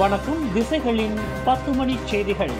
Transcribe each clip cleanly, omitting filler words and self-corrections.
வணக்கம். திசைகளின் 10 மணி செய்திகள்.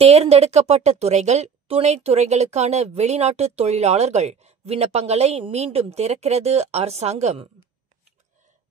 தேர்ந்தெடுக்கப்பட்ட துறைகள், துணை துறைகளுக்கான வெளிநாட்டு தொழிலாளர்கள் விண்ணப்பங்களை மீண்டும் திறக்கிறது அரசாங்கம்.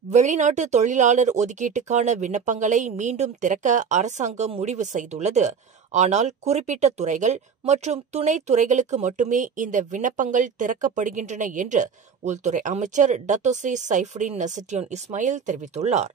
வெளிநாட்டு தொழிலாளர் ஒதுக்கீட்டுக்கான விண்ணப்பங்களை மீண்டும் திறக்க அரசாங்கம் முடிவு செய்துள்ளது. ஆனால் குறிப்பிட்ட துறைகள் மற்றும் துணை துறைகளுக்கு மட்டுமே இந்த விண்ணப்பங்கள் திறக்கப்படுகின்றன என்று உள்துறை அமைச்சர் டத்தோஸ்ரீ சைஃபுடின் நசிட்யோன் இஸ்மாயில் தெரிவித்துள்ளார்.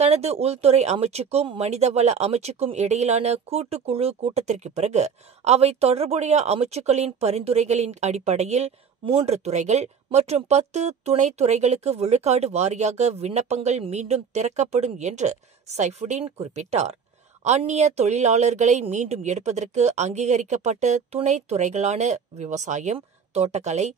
தனது உள்துறை அமைச்சுக்கும் மனிதவள அமைச்சுக்கும் இடையிலான கூட்டுக்குழு கூட்டத்திற்கு பிறகு அவை தொடர்புடைய அமைச்சுக்களின் பரிந்துரைகளின் அடிப்படையில் 3 துறைகள் மற்றும் 10 துணை துறைகளுக்கு விழுக்காடு வாரியாக விண்ணப்பங்கள் மீண்டும் திறக்கப்படும் என்று சைஃபுடின் குறிப்பிட்டார். அந்நிய தொழிலாளர்களை மீண்டும் எடுப்பதற்கு அங்கீகரிக்கப்பட்ட துணை துறைகளான விவசாயம், தோட்டக்கலை,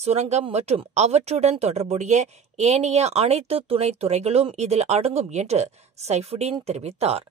சுரங்கம் மற்றும் அவற்றுடன் தொடர்புடைய ஏனைய அனைத்து துணை துறைகளும் இதில் அடங்கும் என்று சைஃபுடின் தெரிவித்தார்.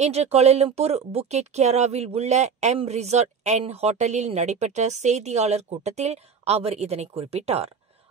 இன்று கோலாலம்பூர் புக்கெட் கியாராவில் உள்ள எம் ரிசார்ட் அண்ட் ஹோட்டலில் நடைபெற்ற செய்தியாளர் கூட்டத்தில் அவர் இதனை குறிப்பிட்டார்.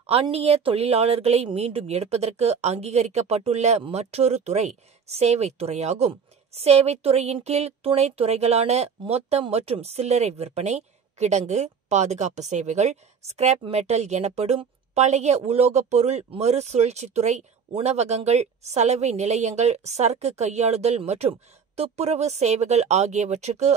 அந்நிய தொழிலாளர்களை மீண்டும் எடுப்பதற்கு அங்கீகரிக்கப்பட்டுள்ள மற்றொரு துறை சேவைத்துறையாகும். சேவைத்துறையின் கீழ் துணை துறைகளான மொத்தம் மற்றும் சில்லறை விற்பனை, கிடங்கு, பாதுகாப்பு சேவைகள், ஸ்கிராப் மெட்டல் எனப்படும் பழைய உலோகப் பொருள் மறுசுழற்சித்துறை, உணவகங்கள், சலவை நிலையங்கள், சரக்கு கையாளுதல் மற்றும் துப்புரவு சேவைகள் ஆகியவற்றுக்கு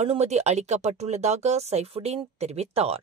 அனுமதி அளிக்கப்பட்டுள்ளதாக சைஃபுடின் தெரிவித்தார்.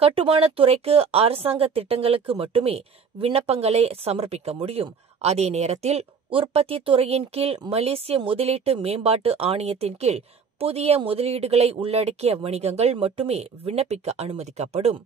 கட்டுமானத் துறைக்கு அரசாங்க திட்டங்களுக்கு மட்டுமே விண்ணப்பங்களை சமர்ப்பிக்க முடியும். அதே நேரத்தில் உற்பத்தி துறையின் கீழ் மலேசிய முதலீட்டு மேம்பாட்டு ஆணையத்தின் கீழ் புதிய முதலீடுகளை உள்ளடக்கிய வணிகங்கள் மட்டுமே விண்ணப்பிக்க அனுமதிக்கப்படும்.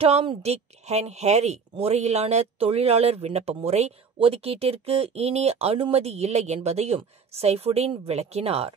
டாம், டிக் அண்ட் ஹேரி முறையிலான தொழிலாளர் விண்ணப்ப முறை ஒதுக்கீட்டிற்கு இனி அனுமதி இல்லை என்பதையும் சைஃபுடின் விளக்கினார்.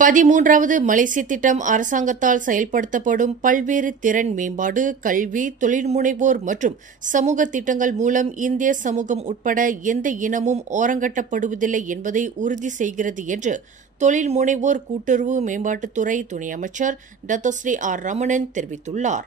13வது மலேசிய திட்டம் அரசாங்கத்தால் செயல்படுத்தப்படும் பல்வேறு திறன் மேம்பாடு, கல்வி, தொழில்முனைவோர் மற்றும் சமூக திட்டங்கள் மூலம் இந்திய சமூகம் உட்பட எந்த இனமும் ஓரங்கட்டப்படுவதில்லை என்பதை உறுதி செய்கிறது என்று தொழில் முனைவோர் கூட்டுறவு மேம்பாட்டுத்துறை துணை அமைச்சர் டத்தோஸ்ரீ ஆர் ரமணன் தெரிவித்துள்ளார்.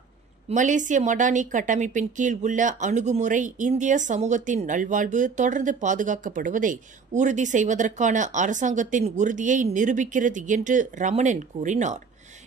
மலேசிய மடானி கட்டமைப்பின் கீழ் உள்ள அணுகுமுறை இந்திய சமூகத்தின் நல்வாழ்வு தொடர்ந்து பாதுகாக்கப்படுவதை உறுதி செய்வதற்கான அரசாங்கத்தின் உறுதியை நிரூபிக்கிறது என்று ரமணன் கூறினார்.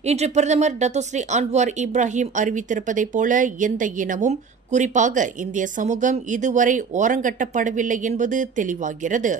இன்று பிரதமர் டத்தோஸ்ரீ அன்வார் இப்ராஹிம் அறிவித்திருப்பதைப் போல எந்த இனமும், குறிப்பாக இந்திய சமூகம் இதுவரை ஓரங்கட்டப்படவில்லை என்பது தெளிவாகிறது.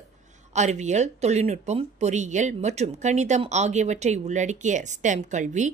அறிவியல், தொழில்நுட்பம், பொறியியல் மற்றும் கணிதம் ஆகியவற்றை உள்ளடக்கிய ஸ்டெம் கல்வி,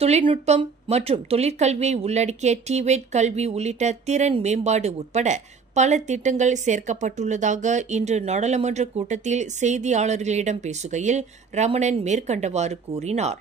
தொழில்நுட்பம் மற்றும் தொழிற்கல்வியை உள்ளடக்கிய டிவேட் கல்வி உள்ளிட்ட திறன் மேம்பாடு உட்பட பல திட்டங்கள் சேர்க்கப்பட்டுள்ளதாக இன்று நாடாளுமன்ற கூட்டத்தில் செய்தியாளர்களிடம் பேசுகையில் ரமணன் மேற்கண்டவாறு கூறினார்.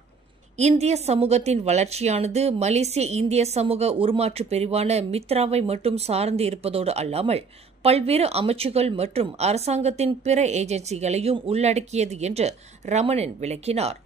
இந்திய சமூகத்தின் வளர்ச்சியானது மலேசிய இந்திய சமூக உருமாற்று பிரிவான மித்ராவை மட்டும் சார்ந்து இருப்பதோடு அல்லாமல் பல்வேறு அமைச்சுகள் மற்றும் அரசாங்கத்தின் பிற ஏஜென்சிகளையும் உள்ளடக்கியது என்று ரமணன் விளக்கினார்.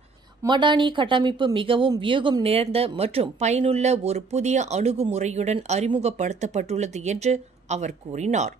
மடானி கட்டமைப்பு மிகவும் வியூகம் நேர்ந்த மற்றும் பயனுள்ள ஒரு புதிய அணுகுமுறையுடன் அறிமுகப்படுத்தப்பட்டுள்ளது என்று அவர் கூறினார்.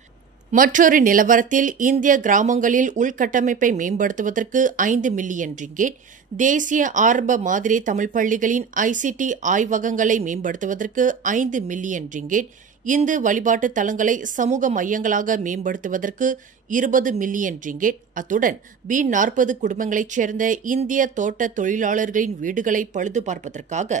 மற்றொரு நிலவரத்தில் இந்திய கிராமங்களில் உள்கட்டமைப்பை மேம்படுத்துவதற்கு 5 மில்லியன் ரிங்கேட், தேசிய ஆரம்ப மாதிரி தமிழ் பள்ளிகளின் ஐசிடி ஆய்வகங்களை மேம்படுத்துவதற்கு 5 மில்லியன் ரிங்கேட், இந்து வழிபாட்டு தலங்களை சமூக மையங்களாக மேம்படுத்துவதற்கு 20 மில்லியன் ரிங்கேட், அத்துடன் B40 குடும்பங்களைச் சேர்ந்த இந்திய தோட்ட தொழிலாளர்களின் வீடுகளை பழுது பார்ப்பதற்காக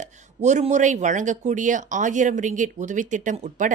ஒருமுறை வழங்கக்கூடிய 1000 ரிங்கேட் உதவித் திட்டம் உட்பட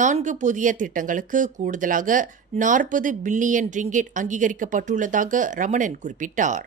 4 புதிய திட்டங்களுக்கு கூடுதலாக 40 பில்லியன் ரிங்கேட் அங்கீகரிக்கப்பட்டுள்ளதாக ரமணன் குறிப்பிட்டார்.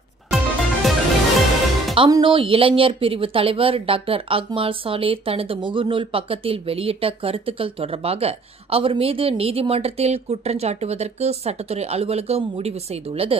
அம்னோ இளைஞர் பிரிவு தலைவர் டாக்டர் அக்மால் சாலே தனது முகநூல் பக்கத்தில் வெளியிட்ட கருத்துக்கள் தொடர்பாக அவர் மீது நீதிமன்றத்தில் குற்றஞ்சாட்டுவதற்கு சட்டத்துறை அலுவலகம் முடிவு செய்துள்ளது.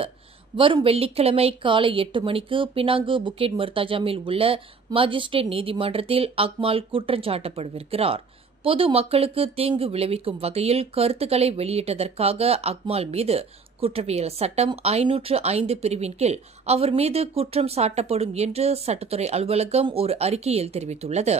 வரும் வெள்ளிக்கிழமை காலை 8 மணிக்கு பினாங்கு புக்கெட் மர்தாஜாமில் உள்ள மாஜிஸ்ட்ரேட் நீதிமன்றத்தில் அக்மால் குற்றஞ்சாட்டப்படவிருக்கிறார். பொது மக்களுக்கு தீங்கு விளைவிக்கும் வகையில் கருத்துக்களை வெளியிட்டதற்காக அக்மால் மீது குற்றவியல் சட்டம் 505 பிரிவின் கீழ் அவர் மீது குற்றம் சாட்டப்படும் என்று சட்டத்துறை அலுவலகம் ஒரு அறிக்கையில் தெரிவித்துள்ளது.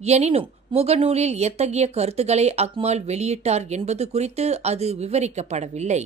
எனினும் முகநூலில் எத்தகைய கருத்துக்களை அக்மால் வெளியிட்டார் என்பது குறித்து அது விவரிக்கப்படவில்லை.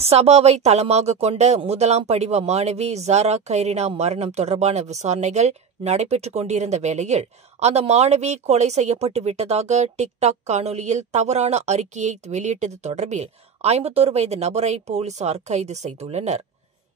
சபாவை தளமாக கொண்ட முதலாம் படிவ மாணவி ஜாரா கைரினா மரணம் தொடர்பான விசாரணைகள் நடைபெற்றுக் கொண்டிருந்த வேளையில் அந்த மாணவி கொலை செய்யப்பட்டு விட்டதாக டிக்டாக் காணொலியில் தவறான அறிக்கையை வெளியிட்டது தொடர்பில் 51 வயது நபரை போலீசார் கைது செய்துள்ளனர்.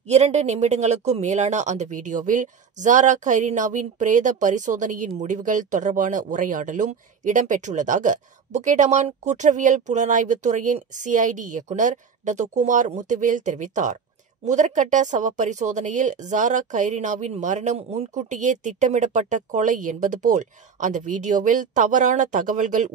2 நிமிடங்களுக்கும் மேலான அந்த வீடியோவில் ஜாரா கைரினாவின் பிரேத பரிசோதனையின் முடிவுகள் தொடர்பான உரையாடலும் இடம்பெற்றுள்ளதாக புக்கெடமான் குற்றவியல் புலனாய்வுத்துறையின் CID இயக்குநர் டாக்டர் குமார் முத்துவேல் தெரிவித்தார். முதற்கட்ட சவ பரிசோதனையில் ஜாரா கைரினாவின் மரணம் முன்கூட்டியே திட்டமிடப்பட்ட கொலை என்பது போல் அந்த வீடியோவில் தவறான தகவல்கள்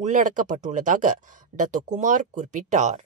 உள்ளடக்கப்பட்டுள்ளதாக டாக்டர் குமார் குறிப்பிட்டார்.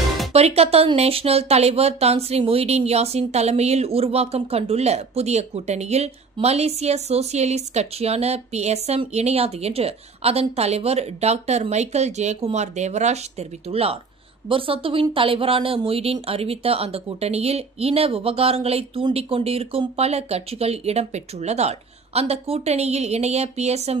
பரிக்கத்தான் நேஷனல் தலைவர் தான்ஸ்ரீ மொய்டீன் யாசின் தலைமையில் உருவாக்கம் கண்டுள்ள புதிய கூட்டணியில் மலேசிய சோசியலிஸ்ட் கட்சியான PSM இணையாது என்று அதன் தலைவர் டாக்டர் மைக்கேல் ஜெயக்குமார் தேவராஜ் தெரிவித்துள்ளார். பெர்சத்துவின் தலைவரான மொய்டீன் அறிவித்த அந்த கூட்டணியில் இன விவகாரங்களை தூண்டிக் கொண்டிருக்கும் பல கட்சிகள் இடம்பெற்றுள்ளதால் அந்த கூட்டணியில் இணைய PSM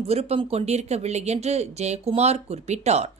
விருப்பம் கொண்டிருக்கவில்லை என்று ஜெயக்குமார் குறிப்பிட்டார்.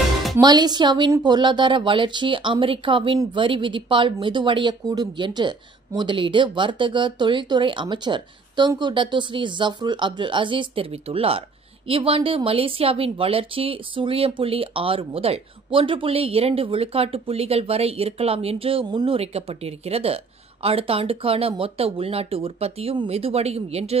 மலேசியாவின் பொருளாதார வளர்ச்சி அமெரிக்காவின் வரி விதிப்பால் மெதுவடையக்கூடும் என்று முதலீடு வர்த்தக தொழில்துறை அமைச்சர் தொங்கு டத்துஸ்ரீ ஜஃப்ருல் அப்துல் அசீஸ் தெரிவித்துள்ளார். இவ்வாண்டு மலேசியாவின் வளர்ச்சி 0.6 முதல் 1.2 விழுக்காட்டு புள்ளிகள் வரை இருக்கலாம் என்று முன்னுரைக்கப்பட்டிருக்கிறது. அடுத்த ஆண்டுக்கான மொத்த உள்நாட்டு உற்பத்தியும் மெதுவடையும் என்று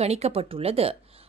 கணிக்கப்பட்டுள்ளது.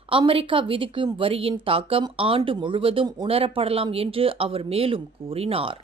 அமெரிக்கா விதிக்கும் வரியின் தாக்கம் ஆண்டு முழுவதும் உணரப்படலாம் என்று அவர் மேலும் கூறினார்.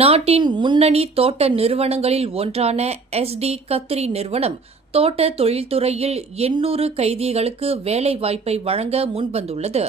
நாட்டின் முன்னணி தோட்ட நிறுவனங்களில் ஒன்றான SD கத்ரி நிறுவனம் தோட்ட தொழில்துறையில் 800 கைதிகளுக்கு வேலைவாய்ப்பை வழங்க முன்வந்துள்ளது.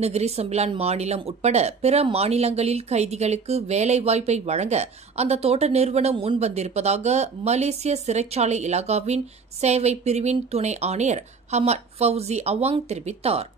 நெகிரி சம்பிலான் மாநிலம் உட்பட பிற மாநிலங்களில் கைதிகளுக்கு வேலைவாய்ப்பை வழங்க அந்த தோட்ட நிறுவனம் முன்வந்திருப்பதாக மலேசிய சிறைச்சாலை இலாகாவின் சேவை பிரிவின் துணை ஆணையர் ஹமட் ஃபவுசி அவாங் தெரிவித்தார்.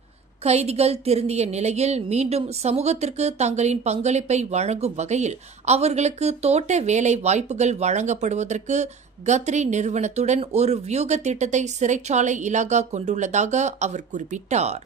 கைதிகள் திருந்திய நிலையில் மீண்டும் சமூகத்திற்கு தங்களின் பங்களிப்பை வழங்கும் வகையில் அவர்களுக்கு தோட்ட வேலை வாய்ப்புகள் வழங்கப்படுவதற்கு கத்ரி நிறுவனத்துடன் ஒரு வியூக திட்டத்தை சிறைச்சாலை இலாகா கொண்டுள்ளதாக அவர் குறிப்பிட்டார்.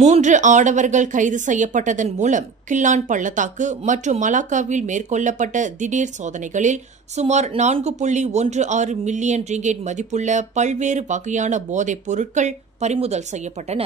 3 ஆடவர்கள் கைது செய்யப்பட்டதன் மூலம் கில்லான் பள்ளத்தாக்கு மற்றும் மலாக்காவில் மேற்கொள்ளப்பட்ட திடீர் சோதனைகளில் சுமார் 4.16 மில்லியன் ரிங்கெட் மதிப்புள்ள பல்வேறு வகையான போதைப் பொருட்கள் பறிமுதல் செய்யப்பட்டன.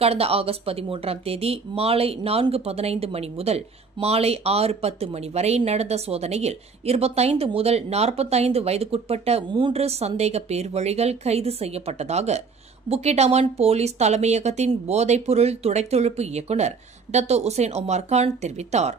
கடந்த ஆகஸ்ட் 13ஆம் தேதி மாலை 4:15 மணி முதல் மாலை 6:10 மணி வரை நடந்த சோதனையில் 25 முதல் 45 வயதுக்குட்பட்ட 3 சந்தேக பேர்வழிகள் கைது செய்யப்பட்டதாக புக்கெடமான் போலீஸ் தலைமையகத்தின் போதைப்பொருள் துடைத்தொழிப்பு இயக்குநர் டாக்டர் உசேன் ஒமார் கான் தெரிவித்தார்.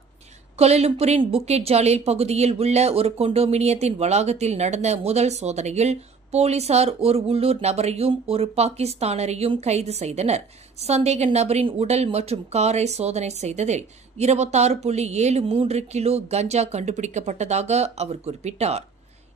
கோலாலம்பூரின் புக்கெட் ஜாலில் பகுதியில் உள்ள ஒரு கொண்டோமினியத்தின் வளாகத்தில் நடந்த முதல் சோதனையில் போலீசார் ஒரு உள்ளூர் நபரையும் ஒரு பாகிஸ்தானரையும் கைது செய்தனர். சந்தேக நபரின் உடல் மற்றும் காரை சோதனை செய்ததில் 26.73 கிலோ கஞ்சா கண்டுபிடிக்கப்பட்டதாக அவர் குறிப்பிட்டார்.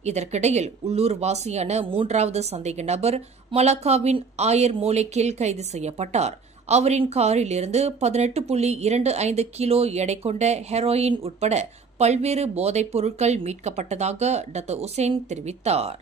இதற்கிடையில் உள்ளூர் வாசியான 3வது சந்தேக நபர் மலாக்காவின் ஆயர் மோலேக்கில் கைது செய்யப்பட்டார். அவரின் காரில் இருந்து 18.25 கிலோ எடை கொண்ட ஹெரோயின் உட்பட பல்வேறு போதைப் பொருட்கள் மீட்கப்பட்டதாக டாக்டர் உசேன் தெரிவித்தார்.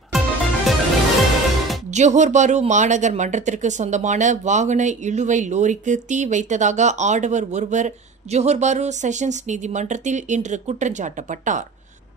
ஜோஹர் பாரு மாநகர் மன்றத்திற்கு சொந்தமான வாகன இழுவை லோரிக்கு தீ வைத்ததாக ஆடவர் ஒருவர் ஜோஹர் பாரு செஷன்ஸ் நீதிமன்றத்தில் இன்று குற்றஞ்சாட்டப்பட்டார்.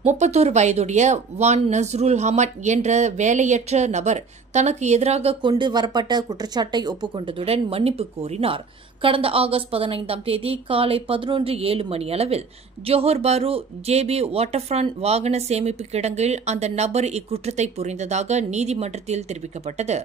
31 வயதுடைய வான் நஸ்ருல் ஹமட் என்ற வேலையற்ற நபர் தனக்கு எதிராக கொண்டு வரப்பட்ட குற்றச்சாட்டை ஒப்புக்கொண்டதுடன் மன்னிப்பு கோரினார். கடந்த ஆகஸ்ட் 15ஆம் தேதி காலை 11:07 மணியளவில் ஜோஹர் பாரு JB வாட்டர்ஃப்ரண்ட் வாகன சேமிப்பு கிடங்கில் அந்த நபர் இக்குற்றத்தை புரிந்ததாக நீதிமன்றத்தில் தெரிவிக்கப்பட்டது.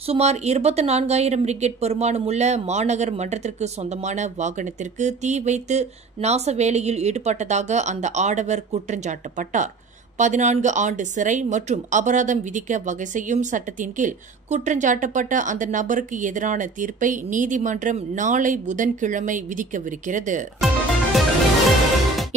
சுமார் 24,000 ரிங்கெட் பெறுமானமுள்ள மாநகர் மன்றத்திற்கு சொந்தமான வாகனத்திற்கு தீ வைத்து நாச வேலையில் ஈடுபட்டதாக அந்த ஆடவர் குற்றஞ்சாட்டப்பட்டார். 14 ஆண்டு சிறை மற்றும் அபராதம் விதிக்க வகை செய்யும் சட்டத்தின் கீழ் குற்றஞ்சாட்டப்பட்ட அந்த நபருக்கு எதிரான தீர்ப்பை நீதிமன்றம் நாளை புதன்கிழமை விதிக்கவிருக்கிறது.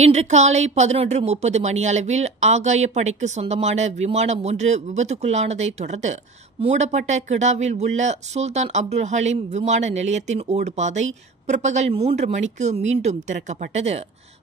இன்று காலை 11:30 மணியளவில் ஆகாயப்படைக்கு சொந்தமான விமானம் ஒன்று விபத்துக்குள்ளானதைத் தொடர்ந்து மூடப்பட்ட கிடாவில் உள்ள சுல்தான் அப்துல் ஹலீம் விமான நிலையத்தின் ஓடுபாதை பிற்பகல் 3 மணிக்கு மீண்டும் திறக்கப்பட்டது.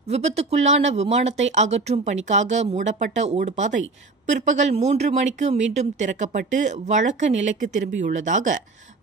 விபத்துக்குள்ளான விமானத்தை அகற்றும் பணிக்காக மூடப்பட்ட ஓடுபாதை பிற்பகல் 3 மணிக்கு மீண்டும் திறக்கப்பட்டு வழக்க நிலைக்கு திரும்பியுள்ளதாக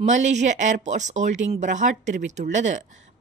மலேசிய ஏர்போர்ட்ஸ் ஹோல்டிங் பிரஹாட் தெரிவித்துள்ளது.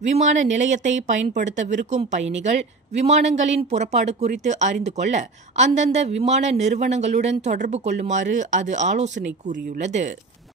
விமான நிலையத்தை பயன்படுத்தவிருக்கும் பயணிகள் விமானங்களின் புறப்பாடு குறித்து அறிந்து கொள்ள அந்தந்த விமான நிறுவனங்களுடன் தொடர்பு கொள்ளுமாறு அது ஆலோசனை கூறியுள்ளது.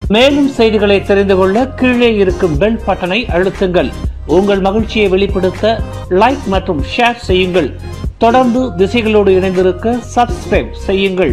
மேலும் செய்திகளை தெரிந்து கொள்ள கீழே இருக்கும் பெல் பட்டனை அழுத்துங்கள். உங்கள் மகிழ்ச்சியை வெளிப்படுத்த லைக் மற்றும் ஷேர் செய்யுங்கள். தொடர்ந்து திசைகளோடு இணைந்திருக்க சப்ஸ்கிரைப் செய்யுங்கள்.